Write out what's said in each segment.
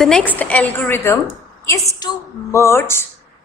The next algorithm is to merge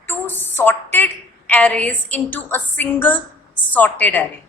two sorted arrays into a single sorted array.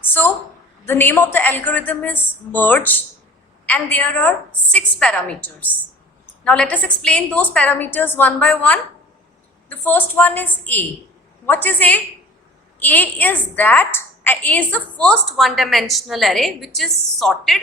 So the name of the algorithm is merge, and there are 6 parameters. Now let us explain those parameters one by one. The first one is A. What is A? A is the first one-dimensional array which is sorted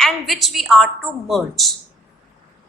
and which we are to merge.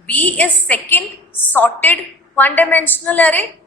B is second sorted one-dimensional array,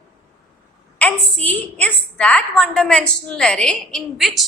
and C is that one-dimensional array in which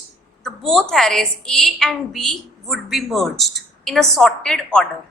the both arrays A and B would be merged in a sorted order.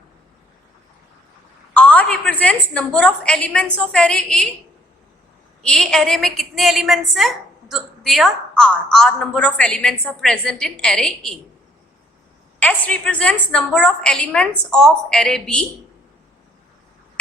R represents number of elements of array A. A array में कितने elements हैं? They are R. R number of elements are present in array A. S represents number of elements of array B.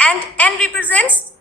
And N represents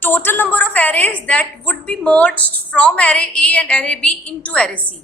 total number of arrays that would be merged from array A and array B into array C.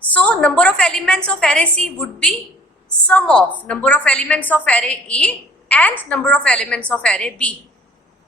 So number of elements of array C would be sum of number of elements of array A and number of elements of array B.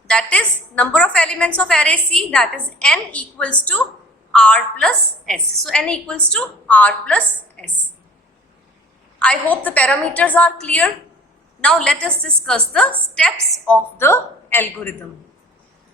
That is number of elements of array C, that is N equals to R plus S. So N equals to R plus S. I hope the parameters are clear. Now let us discuss the steps of the algorithm.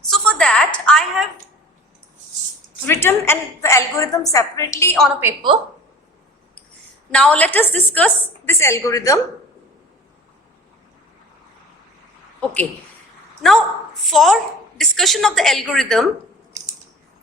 So for that I have written the algorithm separately on a paper. Now let us discuss this algorithm. Okay. Now for discussion of the algorithm,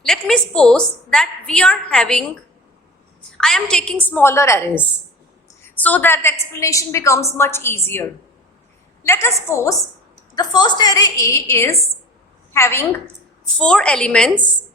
let me suppose that I am taking smaller arrays so that the explanation becomes much easier. Let us suppose the first array A is having 4 elements,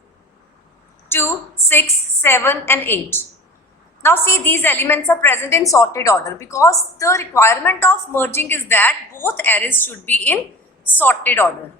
2, 6, 7 and 8. Now see, these elements are present in sorted order because the requirement of merging is that both arrays should be in sorted order.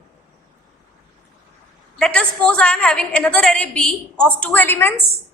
Let us suppose I am having another array B of 2 elements.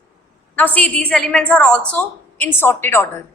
Now see, these elements are also in sorted order.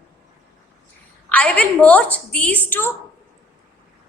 I will merge these 2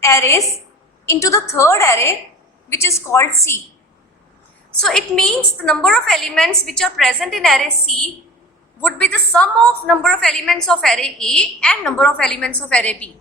arrays into the third array which is called C. So it means the number of elements which are present in array C would be the sum of number of elements of array A and number of elements of array B.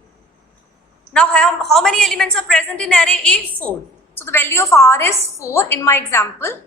Now how many elements are present in array A? 4. So the value of R is 4 in my example.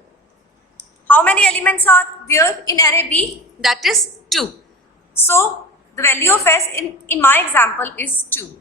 How many elements are there in array B? That is 2. So the value of S in my example is 2.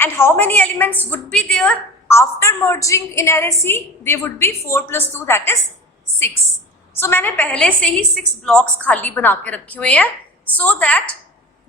And how many elements would be there after merging in array C? They would be 4 plus 2, that is 6. So मैंने पहले से ही 6 blocks खाली बना के रखे हुए हैं so that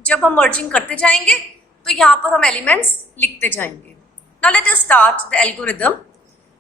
जब हम merging करते जाएंगे तो यहाँ पर हम elements लिखते जाएंगे. Now let us start the algorithm.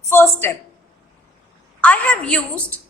First step. I have used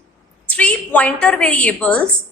3 pointer variables.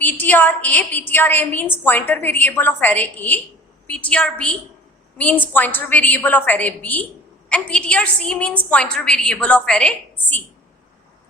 PTRA means pointer variable of array A. PTRB means pointer variable of array B. And PTRC means pointer variable of array C.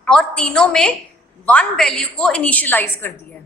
और तीनों में 1 value को initialise कर दिया है.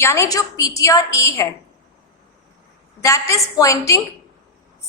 यानी जो PTRA है that is pointing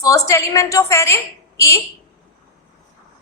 first element of array A.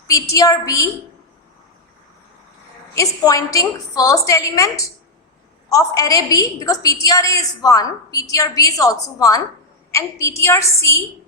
PTRB is pointing first element of array B because PTRA is 1, PTRB is also 1, and PTRC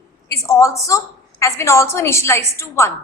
has been also initialized to 1.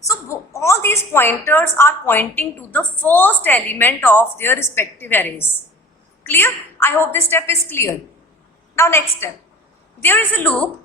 So all these pointers are pointing to the first element of their respective arrays. Clear? I hope this step is clear. Now next step. There is a loop.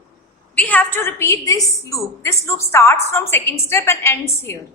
We have to repeat this loop. This loop starts from second step and ends here.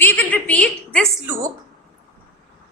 We will repeat this loop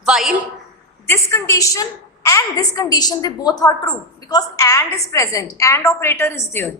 while this condition and this condition, they both are true because AND is present, AND operator is there.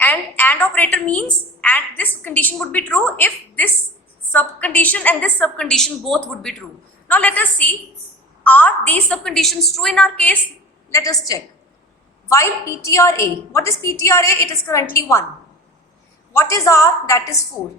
And AND operator means and this condition would be true if this subcondition and this subcondition both would be true. Now let us see, are these subconditions true in our case? Let us check. While PTRA, what is PTRA? It is currently 1. What is R? That is 4.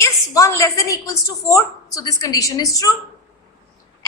Is 1 less than equals to 4? So this condition is true.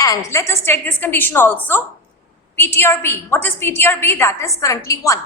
And let us check this condition also. PTRB. What is PTRB? That is currently 1.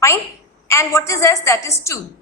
Fine. And what is S? That is 2.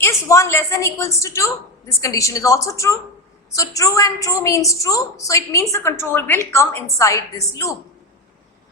Is 1 less than equals to 2? This condition is also true. So true and true means true. So it means the control will come inside this loop.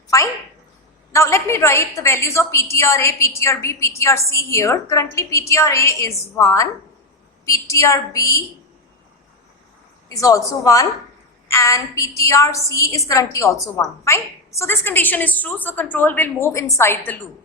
Fine. Now let me write the values of PTR-A, PTR-B, PTR-C here. Currently PTR-A is 1. PTR-B is also 1. And PTR-C is currently also 1. Fine. So this condition is true. So control will move inside the loop.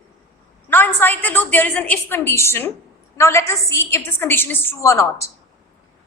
Now inside the loop there is an if condition. Now let us see if this condition is true or not.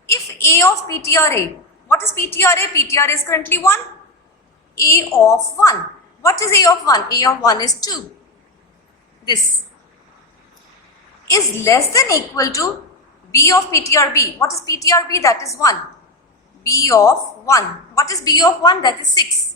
If A of PTR-A, what is PTR-A? PTR-A is currently 1. A of 1. What is A of 1? A of 1 is 2. This is less than equal to B of PTR-B. What is PTR-B? That is 1. B of 1. What is B of 1? That is 6.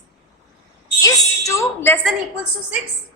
Is 2 less than equals to 6?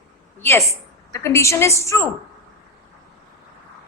Yes, the condition is true.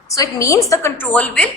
So it means the control will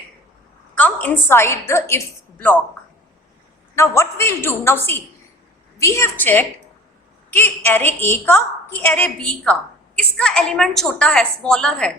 come inside the if block. Now what we'll do? Now see, we have checked कि array A का कि array B का किसका element छोटा है, smaller है.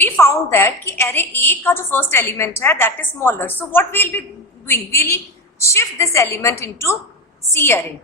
We found that कि array A का जो फर्स्ट एलिमेंट है that is smaller. So what we'll be doing? We'll shift this element into C array.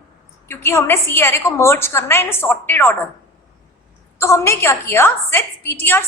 क्योंकि हमने C array को merge करना है in a sorted order. तो हमने क्या किया? Set PTR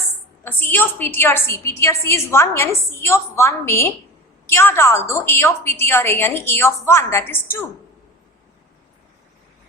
C of PTR-C. PTR-C is 1 यानी C of 1 में क्या डाल दो? A of PTR-A यानी A of 1 that is 2.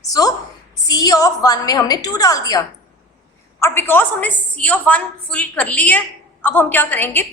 So C of 1 में हमने 2 डाल दिया और because हमने C of 1 फुल कर ली है, अब हम क्या करेंगे?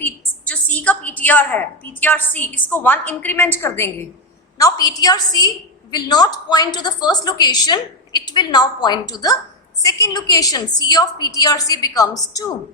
जो C का PTR है PTR-C इसको 1 इंक्रीमेंट कर देंगे. Now PTR-C will not point to the first location, it will now point to the second location. C of PTR-C becomes 2.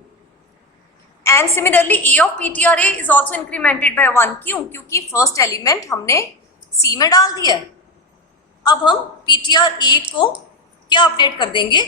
And similarly A of PTR-A is also incremented by 1. क्यों? क्योंकि first element हमने C में डाल दिया है. अब हम PTR-A को क्या अपडेट कर देंगे?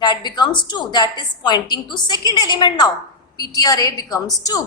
That becomes 2. That is pointing to second element now. PTR-A becomes 2.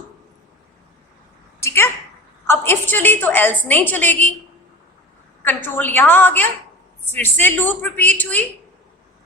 ठीक है. अब if चली तो else नहीं चलेगी. कंट्रोल यहाँ आ गया, फिर से लूप रिपीट हुई.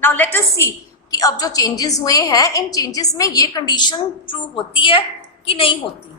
Now let us see कि अब जो चेंजेस हुए हैं इन चेंजेस में ये कंडीशन ट्रू होती है कि नहीं होती.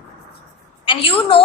And you know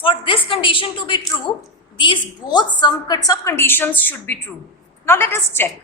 for this condition to be true these both sub conditions should be true. Now let us check.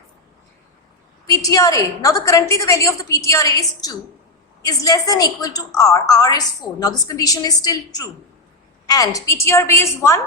PTR-A. Now currently the value of the PTR-A is 2 is less than equal to R. R is 4. Now this condition is still true. And PTR-B is 1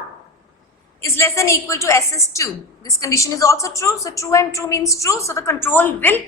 is less than equal to S is 2. This condition is also true. So true and true means true. So the control will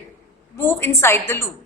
move inside the loop.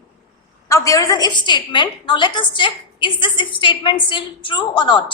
Now there is an if statement. Now let us check, is this if statement still true or not?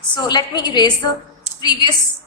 So let me erase the previous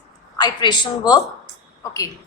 iteration work. Okay.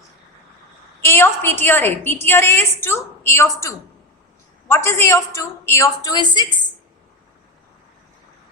A of PTR-A. PTR-A is 2, A of 2. What is A of 2? A of 2 is 6.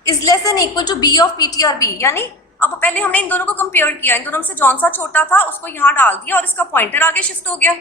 Is less than equal to B of PTR-B. यानी अब पहले हमने इन दोनों को compare किया, इन दोनों में से जौन सा छोटा था उसको यहाँ डाल दिया और इसका पॉइंटर आगे शिफ्ट हो गया.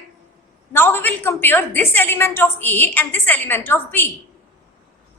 Now we will compare this element of A and this element of B.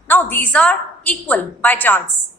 Now these are equal by chance.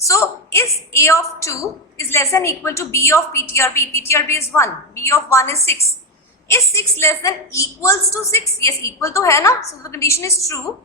So is A of 2 is less than equal to B of PTR-B. PTR-B is 1. B of 1 is 6. Is 6 less than equals to 6? Yes, equal तो है ना. So the condition is true.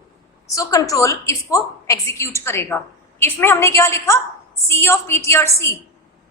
So control if को execute करेगा. If में हमने क्या लिखा? C of PTR-C.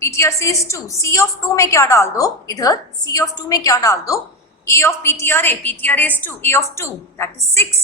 PTR-C is 2. C of 2 में क्या डाल दो? इधर C of 2 में क्या डाल दो? A of PTR-A. PTR-A is 2. A of 2 that is 6.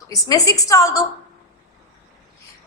तो इसमें 6 डाल दो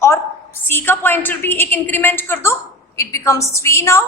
और C का पॉइंटर भी एक इंक्रीमेंट कर दो. It becomes 3 now.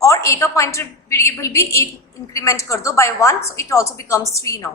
और A का पॉइंटर वेरिएबल भी एक इंक्रीमेंट कर दो by 1. So it also becomes 3 now.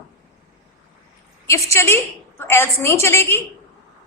If चली तो else नहीं चलेगी.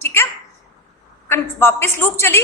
ठीक है. वापस लूप चली.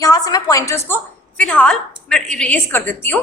यहाँ से मैं पॉइंटर्स को फिलहाल मैं इरेज कर देती हूँ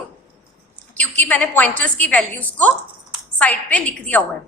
क्योंकि मैंने पॉइंटर्स की वैल्यूज को साइड पे लिख दिया हुआ है.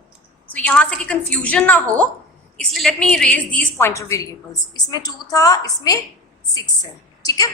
सो यहाँ से कि कंफ्यूजन ना हो इसलिए let me erase these pointer variables. इसमें 2 था, इसमें 6 है. ठीक है.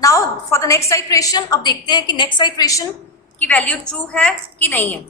Now for the next iteration अब देखते हैं कि नेक्स्ट आइट्रेशन की वैल्यू ट्रू है कि नहीं है.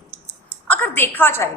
अगर देखा जाए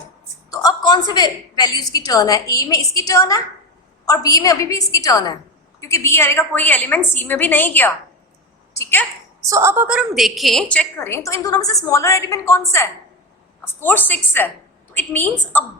तो अब कौन से वैल्यूज की टर्न है? ए में इसकी टर्न है और बी में अभी भी इसकी टर्न है क्योंकि बी एरे का कोई एलिमेंट सी में भी नहीं गया. ठीक है. सो अब अगर हम देखें, चेक करें तो इन दोनों में से स्मॉलर एलिमेंट कौन सा है? ऑफ कोर्स 6 है. तो इट मींस अब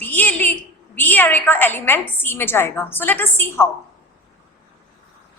बी एरे का एलिमेंट सी में जाएगा. So let us see how.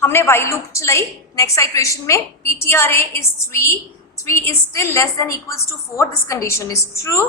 हमने वाइल लूप चलाई नेक्स्ट इटरेशन में. PTRA is 3 is still less than equals to 4. This condition is true.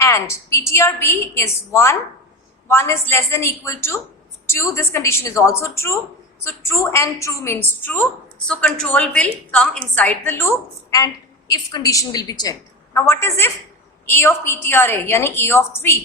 And PTRB is 1 is less than equal to 2. This condition is also true. So true and true means true. So control will come inside the loop and if condition will be checked. Now what is if A of PTRA यानी A of 3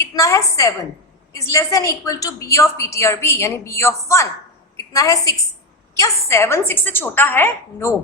कितना है 7 is less than equal to B of PTRB यानी B of 1 कितना है 6. क्या 7 6 से छोटा है? नो.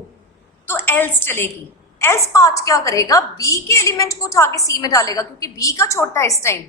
तो एल्स चलेगी. एल्स पार्ट क्या करेगा? बी के एलिमेंट को उठा के सी में डालेगा क्योंकि बी का छोटा है इस टाइम.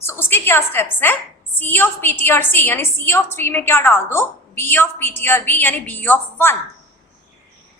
सो उसके क्या स्टेप्स हैं? सी ऑफ PTRC यानी सी ऑफ 3 में क्या डाल दो? बी ऑफ PTRB यानी बी ऑफ 1.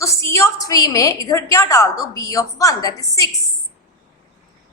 तो सी ऑफ 3 में इधर क्या डाल दो? B of 1 that is 6.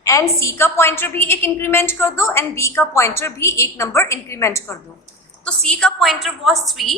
And C का पॉइंटर भी एक इंक्रीमेंट कर दो एंड बी का पॉइंटर भी एक नंबर इंक्रीमेंट कर दो. तो C का pointer was 3,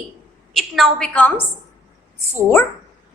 it now becomes 4.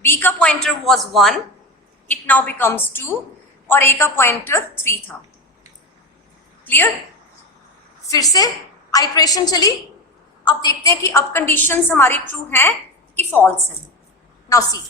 B का pointer was 1, it now becomes 2 और A का पॉइंटर 3 था. क्लियर? फिर से आइट्रेशन चली. अब देखते हैं कि अब कंडीशंस हमारी ट्रू हैं कि फॉल्स हैं. Now see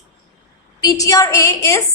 PTRA is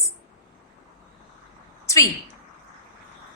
3.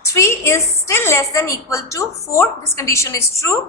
3 is still less than equal to 4. This condition is true.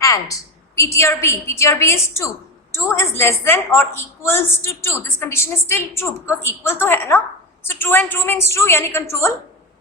And PTRB is 2. 2 is less than or equals to 2. This condition is still true because equal तो है ना. So true and true means true यानी control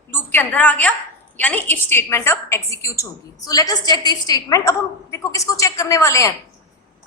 loop के अंदर आ गया यानी if statement अब execute होगी. So let us check the if statement. अब हम देखो किसको चेक करने वाले हैं.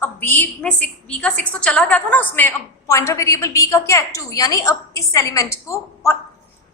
अब B का 6 तो चला गया था ना उसमें. अब पॉइंटर वेरिएबल B का क्या है? 2 यानी अब इस एलिमेंट को और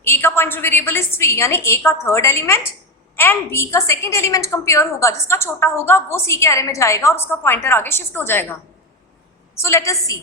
A का पॉइंटर वेरिएबल इज 3 यानी A का थर्ड एलिमेंट एंड B का सेकंड एलिमेंट कंपेयर होगा. जिसका छोटा होगा वो C के एरे में जाएगा और उसका पॉइंटर आगे शिफ्ट हो जाएगा. So let us see.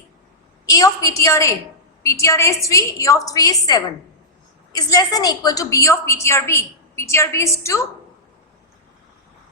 A of PTRA is 3, A of 3 is 7 is less than equal to B of PTRB is 2.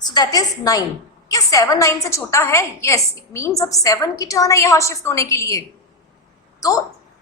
So that is 9. क्या 7 9 से छोटा है? Yes, it means अब 7 की टर्न है यहाँ शिफ्ट होने के लिए. तो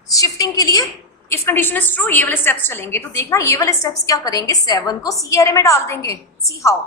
शिफ्टिंग के लिए इफ कंडीशन इज ट्रू ये वाले स्टेप्स चलेंगे. तो देखना ये वाले स्टेप्स क्या करेंगे? 7 को सी एरे में डाल देंगे. See how?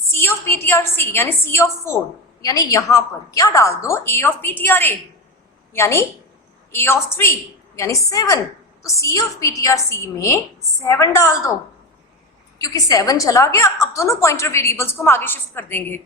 C of PTRC यानी सी ऑफ 4 यानी यहाँ पर क्या डाल दो? A of PTRA यानी A of 3 यानी 7. तो C of PTRC में 7 डाल दो क्योंकि 7 चला गया. अब दोनों पॉइंटर वेरिएबल्स को हम आगे शिफ्ट कर देंगे.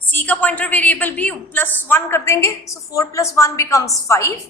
C का पॉइंटर वेरिएबल भी +1 कर देंगे. सो 4 + 1 becomes 5.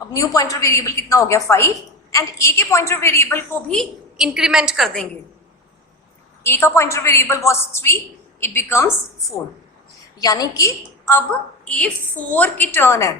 अब न्यू पॉइंटर वेरिएबल कितना हो गया? 5. एंड A के पॉइंटर वेरिएबल को भी इंक्रीमेंट कर देंगे. A का pointer variable was 3, it becomes 4. यानी कि अब A4 की टर्न है.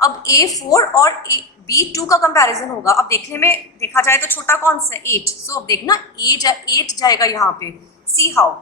अब A4 और B2 का कंपैरिजन होगा. अब देखने में देखा जाए तो छोटा कौन सा? 8. सो अब देखना 8 जाएगा यहाँ पे. See how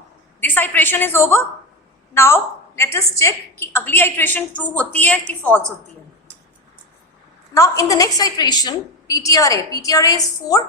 this iteration is over. Now let us check कि अगली आइट्रेशन ट्रू होती है कि फॉल्स होती है. Now in the next iteration, PTRA is 4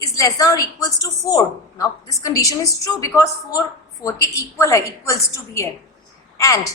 is less than or equals to 4. Now this condition is true because 4 के equal है, equals to भी है. And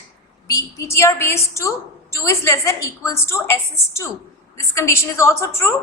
PTRB is 2 is less than equals to S is 2. This condition is also true.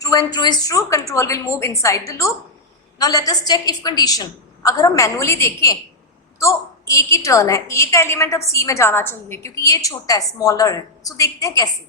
True and true is true. Control will move inside the loop. Now let us check if condition. अगर हम manually देखें तो A की turn है. A का element अब C में जाना चाहिए क्योंकि ये छोटा है, स्मॉलर है. सो देखते हैं कैसे.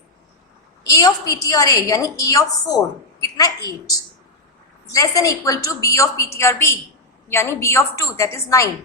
A of PTRA यानी A of 4 कितना? 8 less than equal to B of PTRB यानी B of 2 दैट इज 9.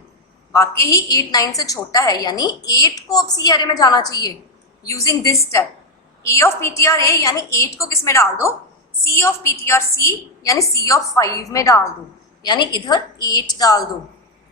वाकई ही 8 9 से छोटा है यानी 8 को अब C एरे में जाना चाहिए using this step. A of PTRA यानी 8 को किस में डाल दो? C of PTRC यानी C of 5 में डाल दो यानी इधर 8 डाल दो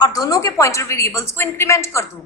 और दोनों के पॉइंटर वेरिएबल्स को इंक्रीमेंट कर दो.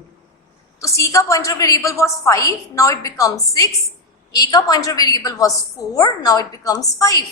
तो C का pointer variable was 5, now it becomes 6. A का pointer variable was 4, now it becomes 5.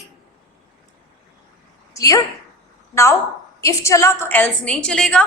Clear? Now if चला तो else नहीं चलेगा.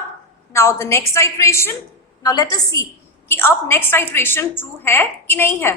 Now the next iteration. Now let us see कि अब next iteration true है कि नहीं है.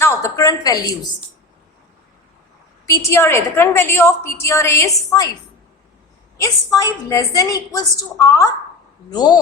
Now the current values. PTRA, the current value of PTRA is 5. Is 5 less than equals to R? No,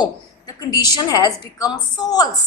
the condition has become false.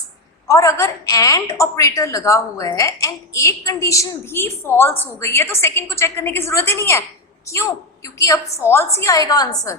और अगर and operator लगा हुआ है एंड एक कंडीशन भी फॉल्स हो गई है तो सेकंड को चेक करने की जरूरत ही नहीं है. क्यों? क्योंकि अब फॉल्स ही आएगा आंसर.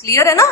क्लियर है ना?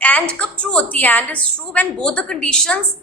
एंड कब ट्रू होती है? And is true when both the conditions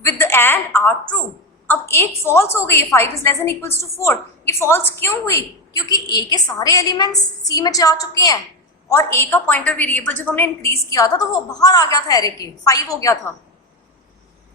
with the and are true. अब एक फॉल्स हो गई है, 5 is less than equals to 4। ये फॉल्स क्यों हुई? क्योंकि ए के सारे एलिमेंट्स सी में जा चुके हैं और ए का पॉइंटर वेरिएबल जब हमने इंक्रीज किया था तो वो बाहर आ गया था एरे के, 5 हो गया था।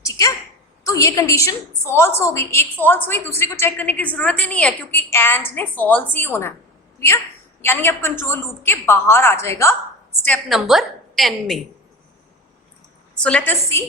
ठीक है, तो ये कंडीशन फॉल्स हो गई। एक फॉल्स हुई, दूसरी को चेक करने की जरूरत ही नहीं है क्योंकि एंड ने फॉल्स ही होना है। क्लियर? यानी अब कंट्रोल लूप के बाहर आ जाएगा स्टेप नंबर 10 में। सो लेट अस सी।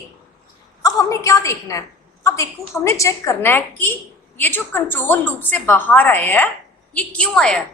अब हमने क्या देखना है? अब देखो, हमने चेक करना है कि ये जो कंट्रोल लूप से बाहर आया है ये क्यों आया है।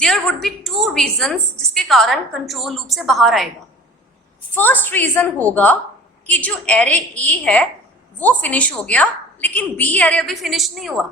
देयर वुड बी 2 रीजंस जिसके कारण कंट्रोल लूप से बाहर आएगा। फर्स्ट रीजन होगा कि जो एरे ए है वो फिनिश हो गया लेकिन बी एरे अभी फिनिश नहीं हुआ,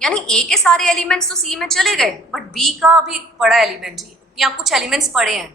यानी ए के सारे एलिमेंट्स तो सी में चले गए बट बी का अभी पड़ा एलिमेंट या कुछ एलिमेंट्स पड़े हैं।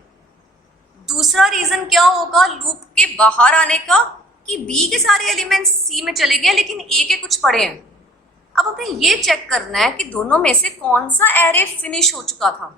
दूसरा रीजन क्या होगा लूप के बाहर आने का कि बी के सारे एलिमेंट्स सी में चले गए लेकिन ए के कुछ पड़े हैं। अब हमें ये चेक करना है कि दोनों में से कौन सा एरे फिनिश हो चुका था।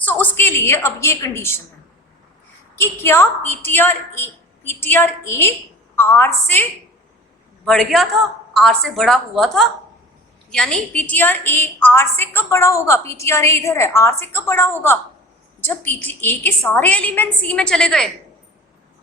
सो उसके लिए अब ये कंडीशन है कि क्या पीटीआर ए आर से बढ़ गया था, आर से बड़ा हुआ था। यानी पीटीआर ए आर से कब बड़ा होगा? पीटीआर ए इधर है, आर से कब बड़ा होगा? जब ए के सारे एलिमेंट सी में चले गए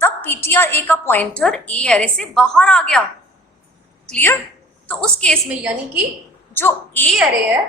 तब पीटीआर ए का पॉइंटर ए एरे से बाहर आ गया। क्लियर? तो उस केस में यानी कि जो ए एरे है,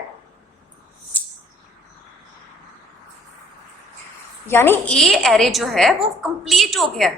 यानी ए एरे जो है वो कंप्लीट हो गया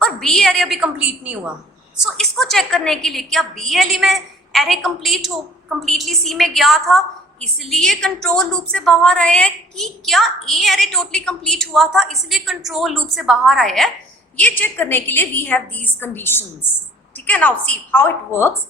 पर बी एरे अभी कंप्लीट नहीं हुआ। सो इसको चेक करने के लिए क्या बी एलिमेंट एरे कंप्लीटली सी में गया था इसलिए कंट्रोल लूप से बाहर आया है, कि क्या ए एरे टोटली कंप्लीट हुआ था इसलिए कंट्रोल लूप से बाहर आया है। ये चेक करने के लिए वी हैव दीज कंडीशंस। ठीक है, now see how it works.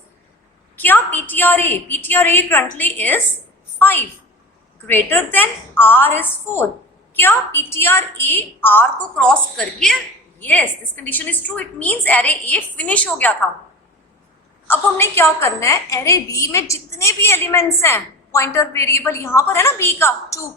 क्या PTR A currently is 5 greater than R is 4। क्या पीटीआर ए आर को क्रॉस कर गया? Yes, this condition is true. It means array A finish हो गया था। अब हमने क्या करना है, एरे बी में जितने भी एलिमेंट्स हैं, पॉइंटर वेरिएबल यहाँ पर है ना बी का 2,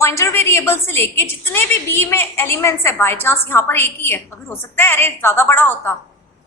पॉइंटर वेरिएबल से लेके जितने भी बी में एलिमेंट्स है, बाय चांस यहाँ पर एक ही है, अगर हो सकता है एरे ज्यादा बड़ा होता,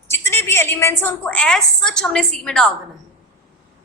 जितने भी एलिमेंट्स हैं उनको एज सच हमने सी में डाल देना है।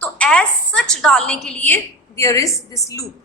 तो एज सच डालने के लिए देयर इज दिस लूप।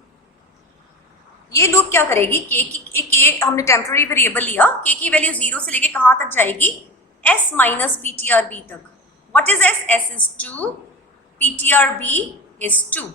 ये लूप क्या करेगी, के हमने टेम्पररी वेरिएबल लिया, के की वैल्यू 0 से लेके कहाँ तक जाएगी? s माइनस पीटीआर बी तक। What is s? s is 2, PTR B is 2।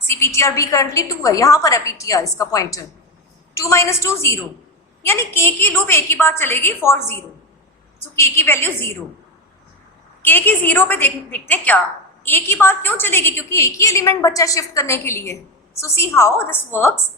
C PTR B currently 2 है, यहाँ पर है पीटीआर इसका पॉइंटर। 2 माइनस 2 0, यानी के की लूप एक ही बार चलेगी फॉर 0। सो के की वैल्यू 0। के की 0 पे देखते हैं क्या एक ही बार क्यों चलेगी, क्योंकि एक ही एलिमेंट बचा शिफ्ट करने के लिए। So see how this works.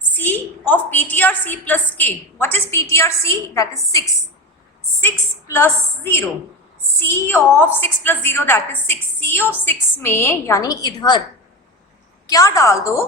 C of PTR C plus K. What is PTR C? That is 6. 6 plus 0. C of 6 plus 0 that is 6. C of 6 में यानी इधर क्या डाल दो?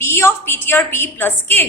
B of PTR B plus K.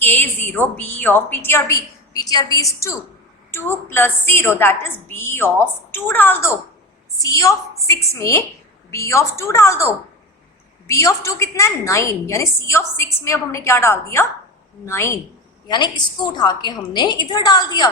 K 0 B of PTR B. PTR B is 2. 2 plus 0 that is B of 2 डाल दो। C of 6 में B of 2 डाल दो। B of 2 कितना है? 9, यानी C of 6 में अब हमने क्या डाल दिया? 9, यानी इसको उठा के हमने इधर डाल दिया।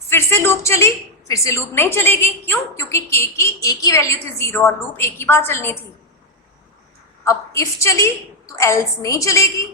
फिर से लूप चली, फिर से लूप नहीं चलेगी। क्यों? क्योंकि K की एक ही वैल्यू थी 0 और लूप एक ही बार चलनी थी। अब इफ चली तो एल्स नहीं चलेगी।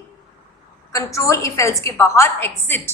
कंट्रोल इफ एल्स के बाहर एग्जिट,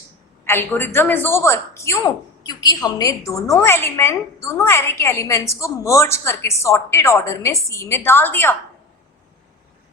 एल्गोरिदम इज ओवर। क्यों? क्योंकि हमने दोनों एरे के एलिमेंट्स को मर्ज करके सॉर्टेड ऑर्डर में सी में डाल दिया।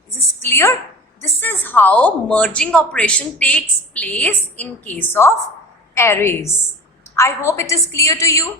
Is is clear? This is how merging operation takes place in case of arrays. I hope it is clear to you.